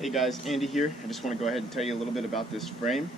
Hey guys, Andy here. I just want to go ahead and tell you a little bit about this frame.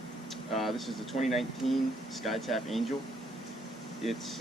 This is the 2019 SkyTap Angel. It's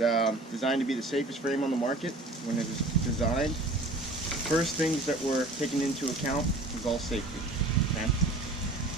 designed to be the safest frame on the market. When it was designed, first things that were taken into account was all safety. Okay?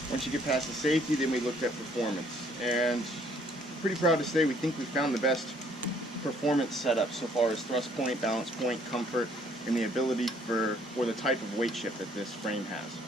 Once you get past the safety, then we looked at performance. And pretty proud to say we think we found the best performance setup so far as thrust point, balance point, comfort, and the ability for, or the type of weight shift that this frame has.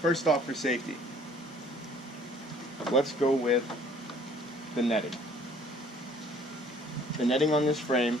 First off, for safety, let's go with the netting. The netting on this frame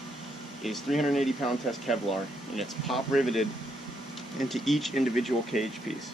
is 380-pound test Kevlar, and it's pop riveted into each individual cage piece.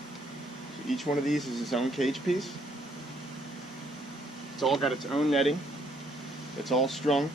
So each one of these is its own cage piece. It's all got its own netting. It's all strung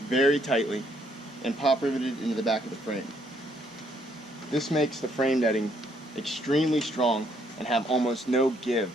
very tightly and pop riveted into the back of the frame. This makes the frame netting extremely strong and have almost no give,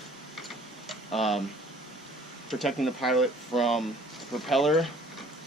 protecting the pilot from the propeller,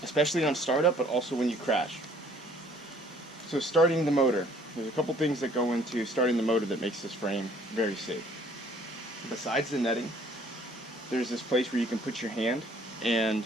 especially on startup, but also when you crash. So starting the motor, there's a couple things that go into starting the motor that makes this frame very safe. Besides the netting, there's this place where you can put your hand, and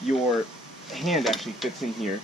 your hand actually fits in here.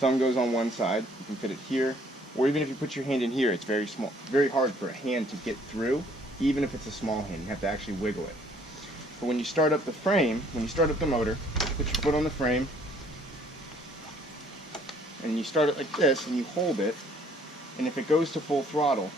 Thumb goes on one side, you can fit it here, or even if you put your hand in here, it's very small, very hard for a hand to get through, even if it's a small hand. You have to actually wiggle it. But when you start up the frame, when you start up the motor, put your foot on the frame, and you start it like this, and you hold it, and if it goes to full throttle,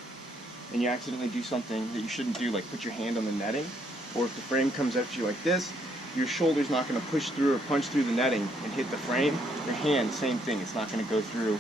and you accidentally do something that you shouldn't do, like put your hand on the netting, or if the frame comes at you like this, your shoulder's not going to push through or punch through the netting and hit the frame. Your hand, same thing, it's not going to go through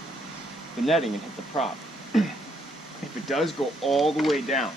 the netting and hit the prop. If it does go all the way down,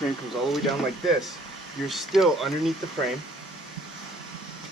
frame comes all the way down like this, you're still underneath the frame.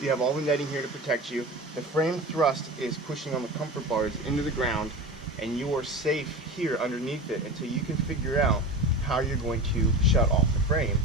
You have all the netting here to protect you. The frame thrust is pushing on the comfort bars into the ground, and you are safe here underneath it until you can figure out how you're going to shut off the frame,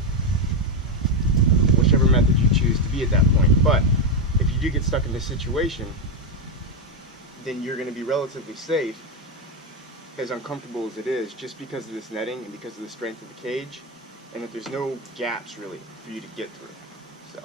whichever method you choose to be at that point. But if you do get stuck in this situation, then you're going to be relatively safe, as uncomfortable as it is, just because of this netting and because of the strength of the cage, and that there's no gaps really for you to get through. So,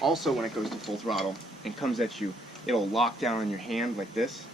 also when it goes to full throttle and comes at you, it'll lock down on your hand like this,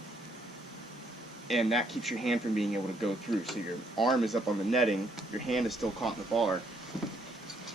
and that keeps your hand from being able to go through. So your arm is up on the netting, your hand is still caught in the bar,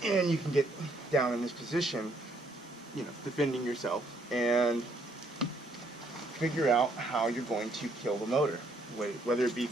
and you can get down in this position, you know, defending yourself, and figure out how you're going to kill the motor, whether it be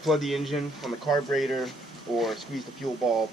flood the engine on the carburetor, or squeeze the fuel bulb,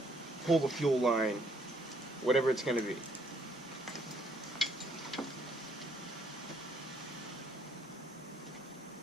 pull the fuel line, whatever it's going to be.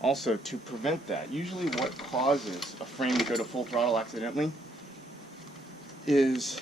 Also, to prevent that, usually what causes a frame to go to full throttle accidentally is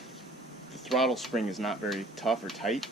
the throttle spring is not very tough or tight.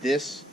This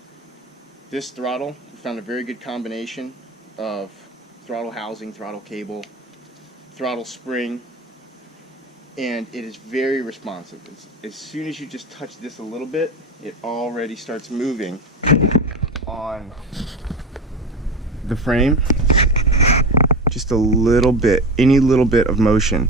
throttle, we found a very good combination of throttle housing, throttle cable, throttle spring, and it is very responsive. As soon as you just touch this a little bit, it already starts moving on the frame. Just a little bit, any little bit of motion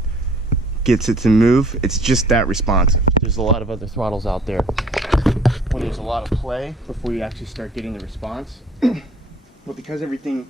gets it to move. It's just that responsive. There's a lot of other throttles out there when there's a lot of play before you actually start getting the response. But because everything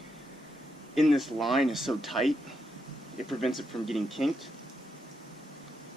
in this line is so tight, it prevents it from getting kinked.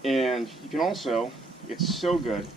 And you can also, it's so good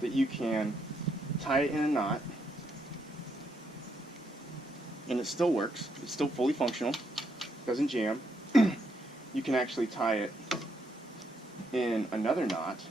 that you can tie it in a knot, and it still works. It's still fully functional, doesn't jam. You can actually tie it in another knot.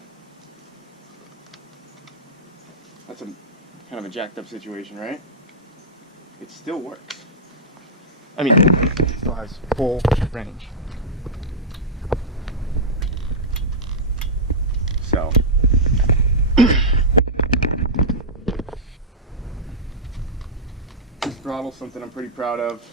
That's a kind of a jacked up situation, right? It still works. I mean, it still has full range. So, this throttle is something I'm pretty proud of.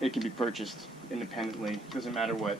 It can be purchased independently. Doesn't matter what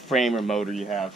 frame or motor you have.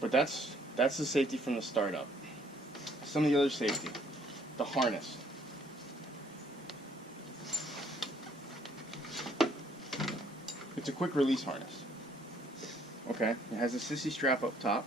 But that's the safety from the startup. some of the other safety. The harness. It's a quick release harness. Okay, it has a sissy strap up top,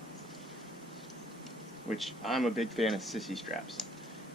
which I'm a big fan of sissy straps,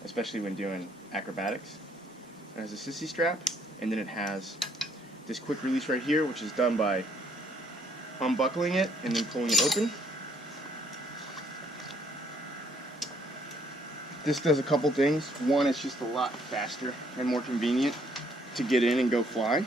especially when doing acrobatics. It has a sissy strap, and then it has this quick release right here, which is done by unbuckling it and then pulling it open. This does a couple things. One, it's just a lot faster and more convenient to get in and go fly.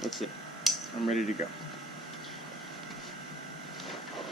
That's it. I'm ready to go.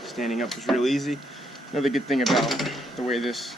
Standing up is real easy. Another good thing about the way this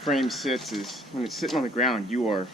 frame sits is when it's sitting on the ground, you're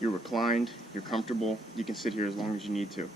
reclined, you're comfortable, you can sit here as long as you need to.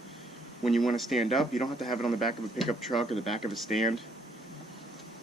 When you want to stand up, you don't have to have it on the back of a pickup truck or the back of a stand.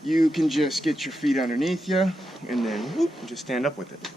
You can just get your feet underneath you and then whoop, just stand up with it.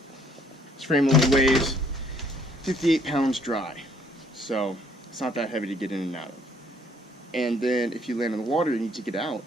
This frame only weighs 58 pounds dry, so it's not that heavy to get in and out of. And then if you land in the water and you need to get out,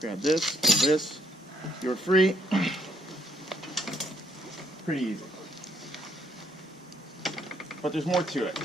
grab this, pull this, you're free. Pretty easy. But there's more to it.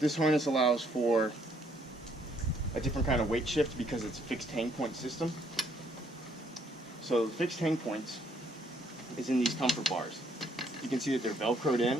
This harness allows for a different kind of weight shift because it's a fixed hang point system. So the fixed hang points is in these comfort bars. You can see that they're velcroed in.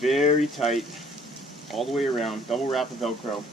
Very tight, all the way around, double wrap of Velcro.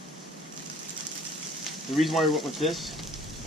The reason why we went with this,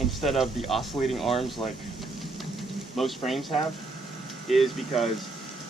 instead of the oscillating arms like most frames have, is because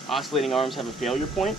oscillating arms have a failure point.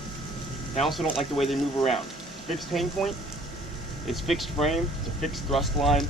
I also don't like the way they move around. Fixed hang point is fixed frame, it's a fixed thrust line,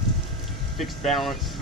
fixed balance.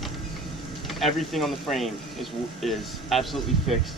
Everything on the frame is absolutely fixed,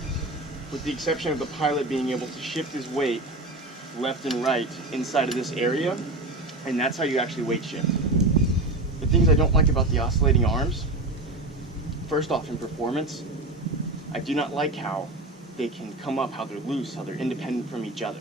with the exception of the pilot being able to shift his weight left and right inside of this area, and that's how you actually weight shift. The things I don't like about the oscillating arms, first off, in performance, I do not like how they can come up, how they're loose, how they're independent from each other.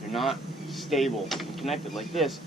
They're not stable and connected like this.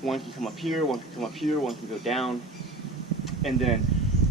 One can come up here, one can come up here, one can go down, and then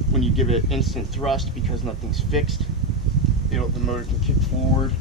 when you give it instant thrust, because nothing's fixed, the motor can kick forward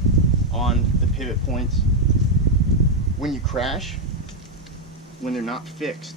on the pivot points. When you crash, when they're not fixed,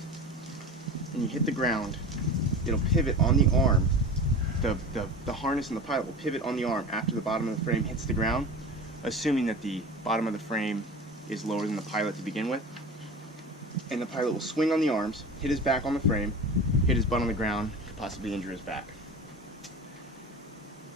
and you hit the ground, it'll pivot on the arm. The harness and the pilot will pivot on the arm after the bottom of the frame hits the ground, assuming that the bottom of the frame is lower than the pilot to begin with. And the pilot will swing on the arms, hit his back on the frame, hit his butt on the ground, could possibly injure his back.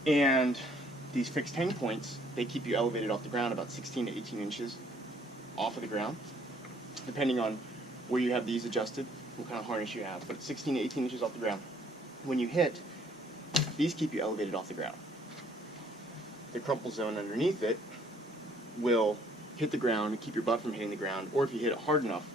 And these fixed hang points, they keep you elevated off the ground about 16 to 18 inches off of the ground, depending on where you have these adjusted, what kind of harness you have, but it's 16 to 18 inches off the ground. When you hit, these keep you elevated off the ground. The crumple zone underneath it will hit the ground and keep your butt from hitting the ground, or if you hit it hard enough,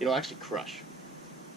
it'll actually crush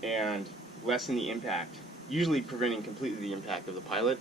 and lessen the impact, usually preventing completely the impact of the pilot.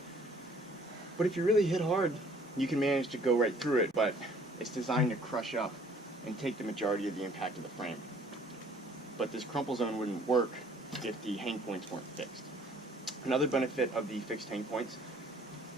But if you really hit hard, you can manage to go right through it, but it's designed to crush up and take the majority of the impact of the frame. But this crumple zone wouldn't work if the hang points weren't fixed. Another benefit of the fixed hang points,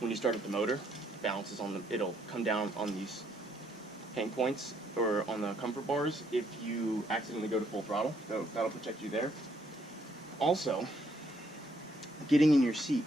when you start up the motor, balances on it'll come down on these hang points or on the comfort bars if you accidentally go to full throttle. That'll protect you there. Also, getting in your seat.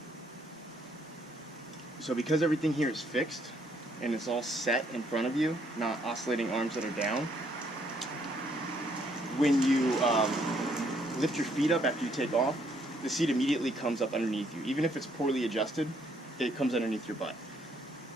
So because everything here is fixed and it's all set in front of you, not oscillating arms that are down, when you lift your feet up after you take off, the seat immediately comes up underneath you. Even if it's poorly adjusted, it comes underneath your butt.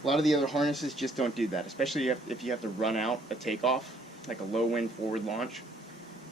A lot of the other harnesses just don't do that, especially if you have to run out a takeoff, like a low wind forward launch,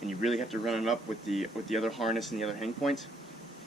and you really have to run it up with the other harness and the other hang points.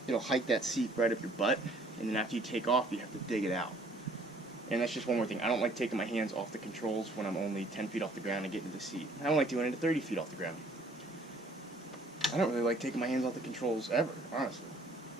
It'll hike that seat right up your butt, and then after you take off, you have to dig it out. And that's just one more thing. I don't like taking my hands off the controls when I'm only 10 feet off the ground and getting to the seat. I don't like doing it at 30 feet off the ground. I don't really like taking my hands off the controls ever, honestly.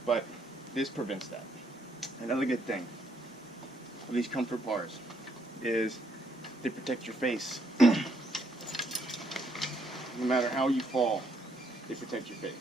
But this prevents that. Another good thing of these comfort bars is they protect your face. no matter how you fall, they protect your face.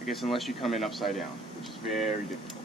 I guess unless you come in upside down, which is very difficult.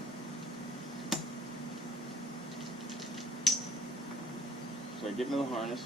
So I get into the harness.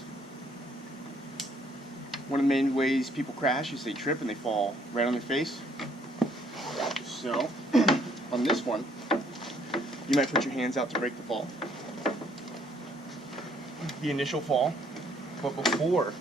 One of the main ways people crash is they trip and they fall right on their face. So, on this one, you might put your hands out to break the fall. The initial fall, but before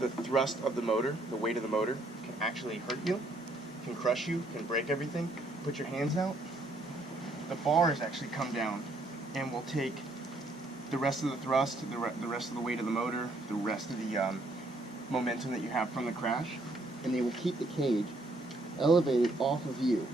the thrust of the motor, the weight of the motor, can actually hurt you, can crush you, can break everything, put your hands out, the bars actually come down and will take the rest of the thrust, the rest of the weight of the motor, the rest of the momentum that you have from the crash, and they will keep the cage elevated off of you,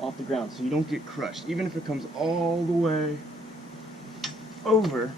off the ground, so you don't get crushed. Even if it comes all the way over,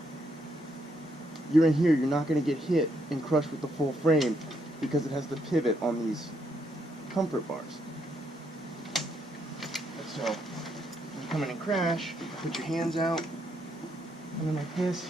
you're in here, you're not going to get hit and crushed with the full frame because it has the pivot on these comfort bars. So, when you come in and crash, put your hands out, come in like this,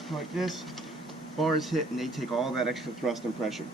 bars hit and they take all that extra thrust and pressure.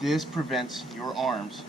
This prevents your arms,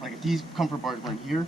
like if these comfort bars weren't here,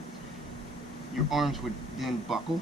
your arms would then buckle,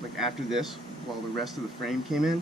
like after this, while the rest of the frame came in,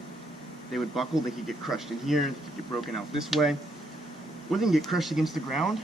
they would buckle, they could get crushed in here, they could get broken out this way, or they can get crushed against the ground.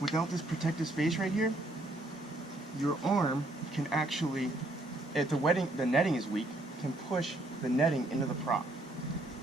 Without this protective space right here, your arm can actually, if the netting is weak, can push the netting into the prop.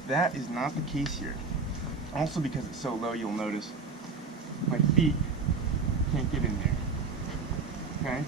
That is not the case here. Also because it's so low, you'll notice my feet can't get in there. Okay?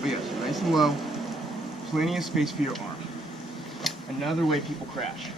But yes, nice and low, plenty of space for your arm. Another way people crash.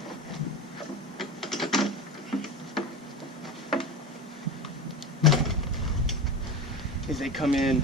Is they come in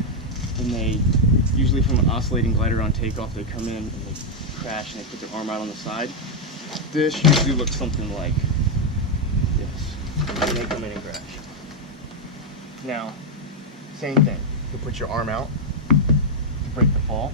and they, usually from an oscillating glider on takeoff, they come in and they crash and they put their arm out on the side. This usually looks something like this. And they come in and crash. Now, same thing. You put your arm out to break the fall,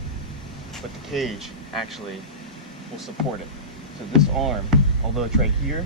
but the cage actually will support it. So this arm, although it's right here,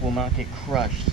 will not get crushed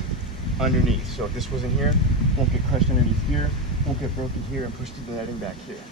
underneath. So if this wasn't here, it won't get crushed underneath here, won't get broken here and pushed to the netting back here.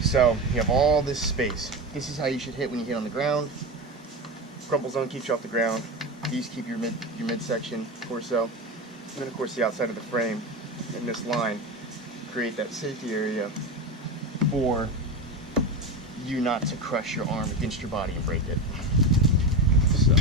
So you have all this space. This is how you should hit when you hit on the ground. Crumple zone keeps you off the ground. These keep your midsection, torso, and then of course the outside of the frame and this line create that safety area for you not to crush your arm against your body and break it. So.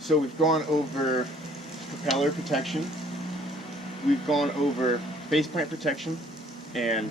So we've gone over propeller protection, we've gone over faceplate protection and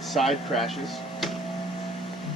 side crashes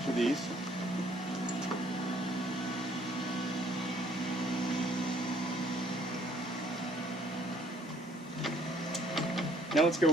for these. Now let's go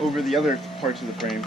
over the other parts of the frame.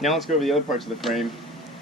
Now let's go over the other parts of the frame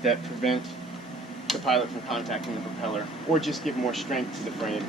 that prevent the pilot from contacting the propeller, or just give more strength to the frame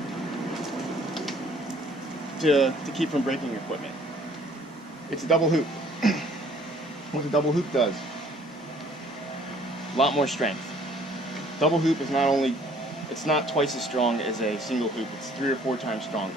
to keep from breaking equipment. It's a double hoop. What a double hoop does, a lot more strength. Double hoop is it's not twice as strong as a single hoop, it's 3 or 4 times stronger.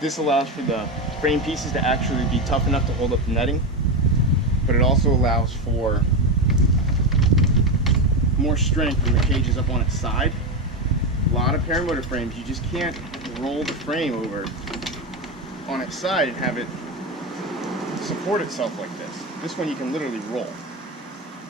This allows for the frame pieces to actually be tough enough to hold up the netting, but it also allows for more strength when the cage is up on its side. A lot of paramotor frames, you just can't roll the frame over on its side and have it support itself like this. This one you can literally roll.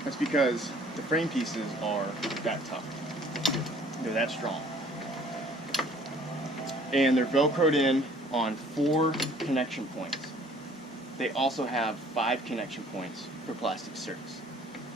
That's because the frame pieces are that tough. They're that strong. And they're Velcroed in on 4 connection points. they also have 5 connection points for plastic certs.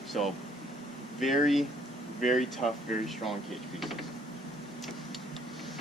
So very, very tough, very strong cage pieces.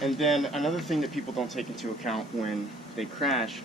And then another thing that people don't take into account when they crash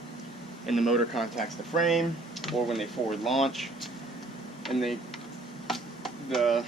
and the motor contacts the frame, or when they forward launch and the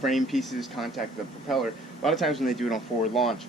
frame pieces contact the propeller, a lot of times when they do it on forward launch,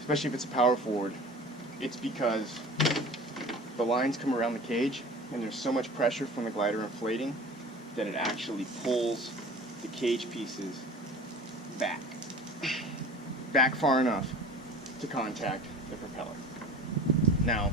especially if it's a power forward, it's because the lines come around the cage and there's so much pressure from the glider inflating that it actually pulls the cage pieces back far enough to contact the propeller. Now,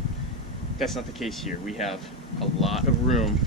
that's not the case here. We have a lot of room,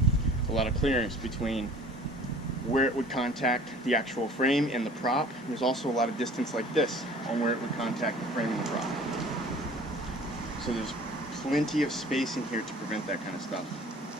a lot of clearance between where it would contact the actual frame and the prop. There's also a lot of distance like this on where it would contact the frame and the prop. So there's plenty of space in here to prevent that kind of stuff.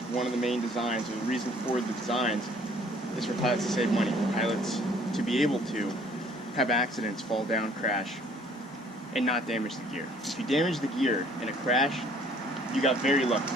One of the main designs, or the reason for the designs, is for pilots to save money, for pilots to be able to have accidents, fall down, crash, and not damage the gear. If you damage the gear in a crash, you got very lucky,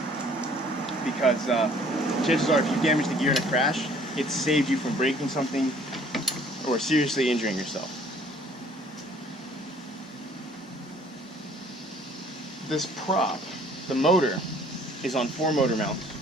because chances are if you damage the gear in a crash, it saved you from breaking something or seriously injuring yourself. This prop, the motor, is on 4 motor mounts.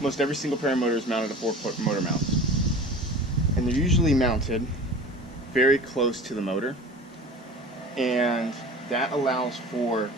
Most every single paramotor is mounted to 4 motor mounts. And they're usually mounted very close to the motor. And that allows for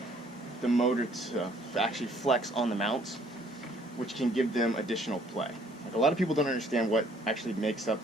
the motor to actually flex on the mounts, which can give them additional play. Like, a lot of people don't understand what actually makes up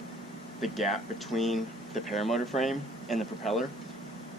the gap between the paramotor frame and the propeller.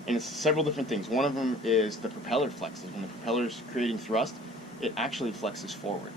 And it's several different things. One of them is the propeller flexes. When the propeller's creating thrust, it actually flexes forward.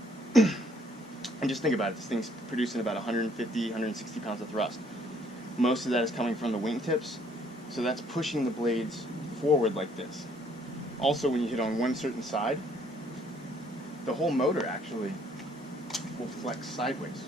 And just think about it, this thing's producing about 150, 160 pounds of thrust. Most of that is coming from the wingtips, so that's pushing the blades forward like this. Also, when you hit on one certain side, the whole motor actually will flex sideways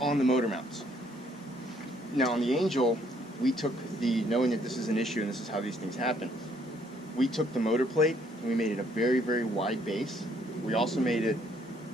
on the motor mounts. Now on the Angel, we took knowing that this is an issue and this is how these things happen, we took the motor plate and we made it a very, very wide base. We also made it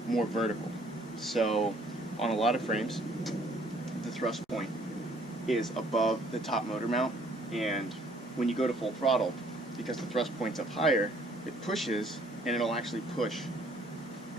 more vertical. So on a lot of frames, the thrust point is above the top motor mount, and when you go to full throttle, because the thrust point's up higher, it pushes and it'll actually push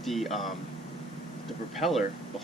the propeller, the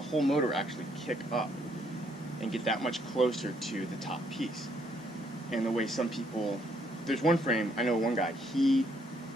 whole motor actually kick up and get that much closer to the top piece. And the way some people, there's one frame, I know one guy, he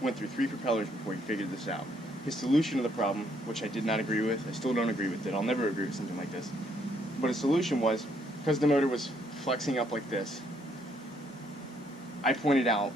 went through 3 propellers before he figured this out. His solution to the problem, which I did not agree with, I still don't agree with it, I'll never agree with something like this, but his solution was, because the motor was flexing up like this, I pointed out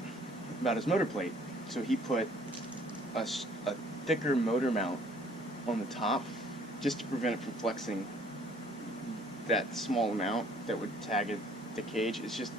about his motor plate, so he put a thicker motor mount on the top just to prevent it from flexing that small amount that would tag it, the cage. It's just,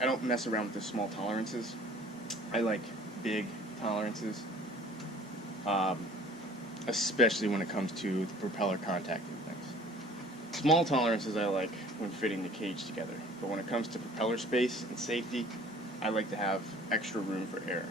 I don't mess around with the small tolerances. I like big tolerances, especially when it comes to the propeller contacting things. Small tolerances I like when fitting the cage together, but when it comes to propeller space and safety, I like to have extra room for error.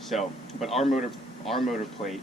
So, but our motor plate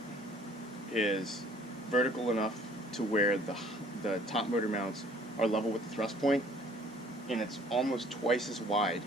is vertical enough to where the top motor mounts are level with the thrust point, and it's almost twice as wide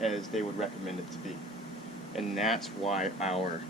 as they would recommend it to be. And that's why our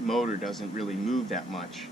motor doesn't really move that much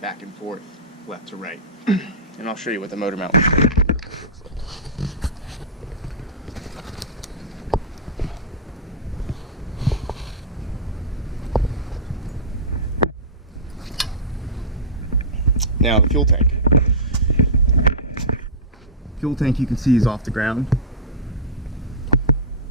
back and forth, left to right. And I'll show you what the motor mount looks like. Now the fuel tank. Fuel tank, you can see, is off the ground.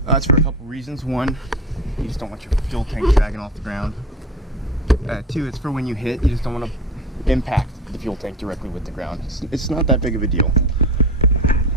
That's for a couple reasons. One, you just don't want your fuel tank dragging off the ground. 2, it's for when you hit, you just don't want to impact the fuel tank directly with the ground. It's not that big of a deal.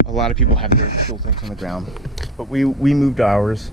A lot of people have their fuel tanks on the ground, but we moved ours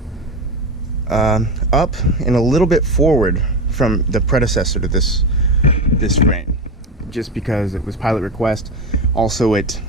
up and a little bit forward from the predecessor to this frame, just because it was pilot request. Also, it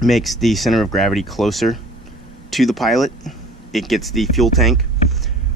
makes the center of gravity closer to the pilot. It gets the fuel tank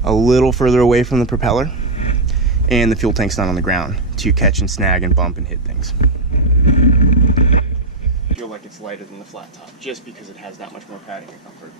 a little further away from the propeller, and the fuel tank's not on the ground to catch and snag and bump and hit things. I feel like it's lighter than the flat top just because it has that much more padding and comfort.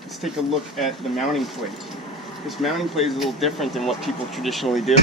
Let's take a look at the mounting plate. This mounting plate is a little different than what people traditionally do.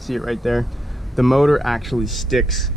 See it right there? The motor actually sticks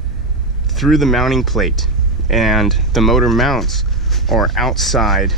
through the mounting plate, and the motor mounts are outside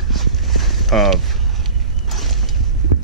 of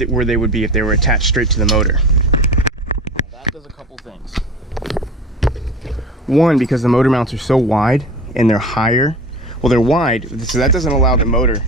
where they would be if they were attached straight to the motor. Now that does a couple things. One, because the motor mounts are so wide and they're higher, well, they're wide, so that doesn't allow the motor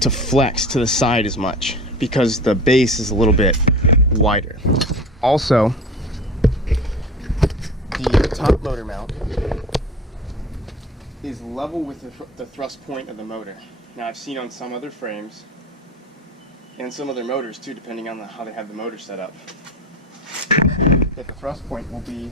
to flex to the side as much because the base is a little bit wider. Also, the top motor mount is level with the thrust point of the motor. Now, I've seen on some other frames and some other motors too, depending on how they have the motor set up, that the thrust point will be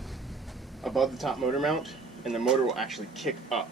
above the top motor mount, and the motor will actually kick up.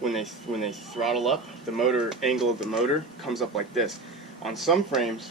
When they throttle up, the motor angle of the motor comes up like this. On some frames,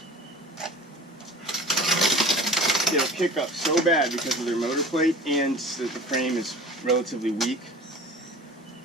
it'll kick up so bad because of their motor plate and that the frame is relatively weak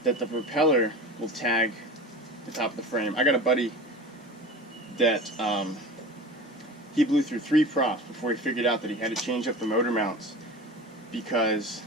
that the propeller will tag the top of the frame. I got a buddy that he blew through 3 props before he figured out that he had to change up the motor mounts because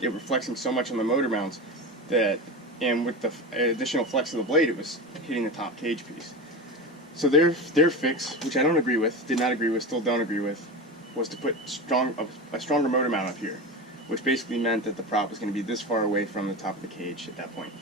they were flexing so much on the motor mounts that, and with the additional flex of the blade, it was hitting the top cage piece. So their fix, which I don't agree with, did not agree with, still don't agree with, was to put a stronger motor mount up here, which basically meant that the prop was going to be this far away from the top of the cage at that point.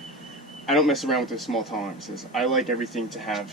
I don't mess around with those small tolerances. I like everything to have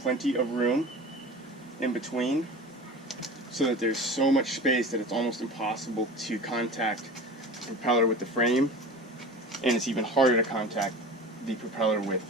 plenty of room in between so that there's so much space that it's almost impossible to contact the propeller with the frame, and it's even harder to contact the propeller with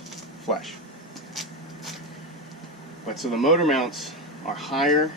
flesh. But so the motor mounts are higher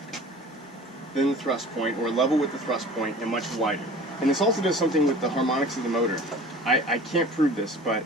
than the thrust point, or level with the thrust point, and much wider. And this also does something with the harmonics of the motor. I can't prove this, but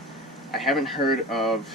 I haven't heard of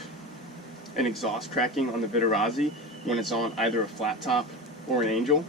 an exhaust cracking on the Vitarazi when it's on either a flat top or an Angel.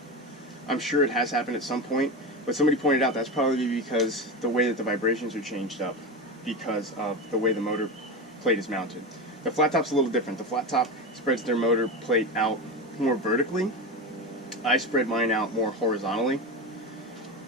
I'm sure it has happened at some point, but somebody pointed out that's probably because the way that the vibrations are changed up because of the way the motor plate is mounted. The flat top's a little different. The flat top spreads their motor plate out more vertically. I spread mine out more horizontally,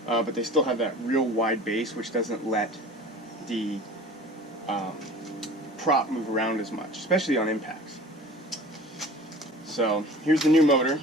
but they still have that real wide base, which doesn't let the prop move around as much, especially on impacts. So here's the new motor.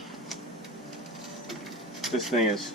This thing is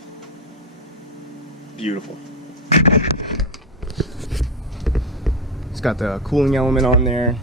beautiful. It's got the cooling element on there,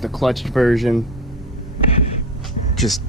the clutched version. Just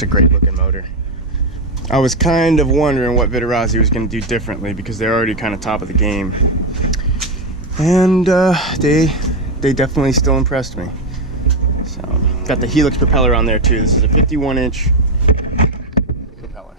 a great looking motor. I was kind of wondering what Vitarazi was going to do differently because they're already kind of top of the game, and they definitely still impressed me. So got the Helix propeller on there too. This is a 51-inch propeller.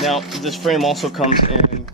Now this frame also comes in.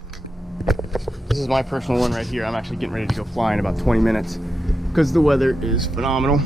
This is my personal one right here. I'm actually getting ready to go fly in about 20 minutes because the weather is phenomenal.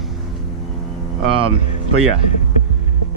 But yeah,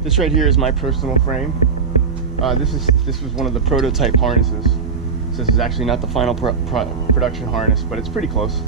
this right here is my personal frame. This was one of the prototype harnesses. So this is actually not the final production harness, but it's pretty close.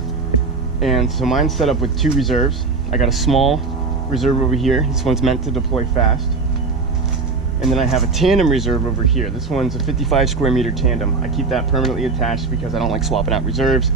And so mine's set up with 2 reserves. I got a small reserve over here. This one's meant to deploy fast. And then I have a tandem reserve over here. This one's a 55 square meter tandem. I keep that permanently attached because I don't like swapping out reserves.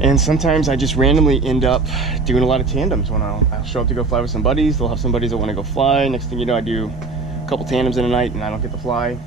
And sometimes I just randomly end up doing a lot of tandems when I'll show up to go fly with some buddies. They'll have some buddies that want to go fly. Next thing you know, I do a couple tandems in a night and I don't get to fly.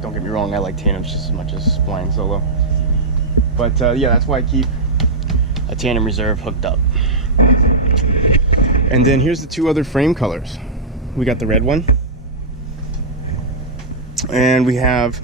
Don't get me wrong, I like tandems just as much as flying solo. But yeah, that's why I keep a tandem reserve hooked up. And then here's the 2 other frame colors. We got the red one, and we have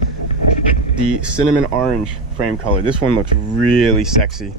the cinnamon orange frame color. This one looks really sexy,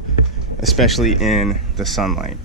especially in the sunlight.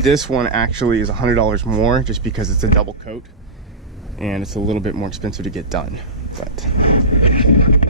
This one actually is $100 more just because it's a double coat and it's a little bit more expensive to get done. But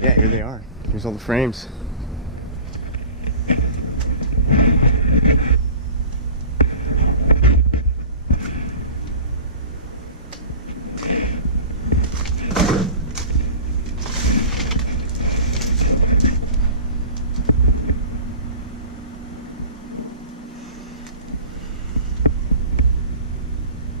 yeah, here they are. Here's all the frames.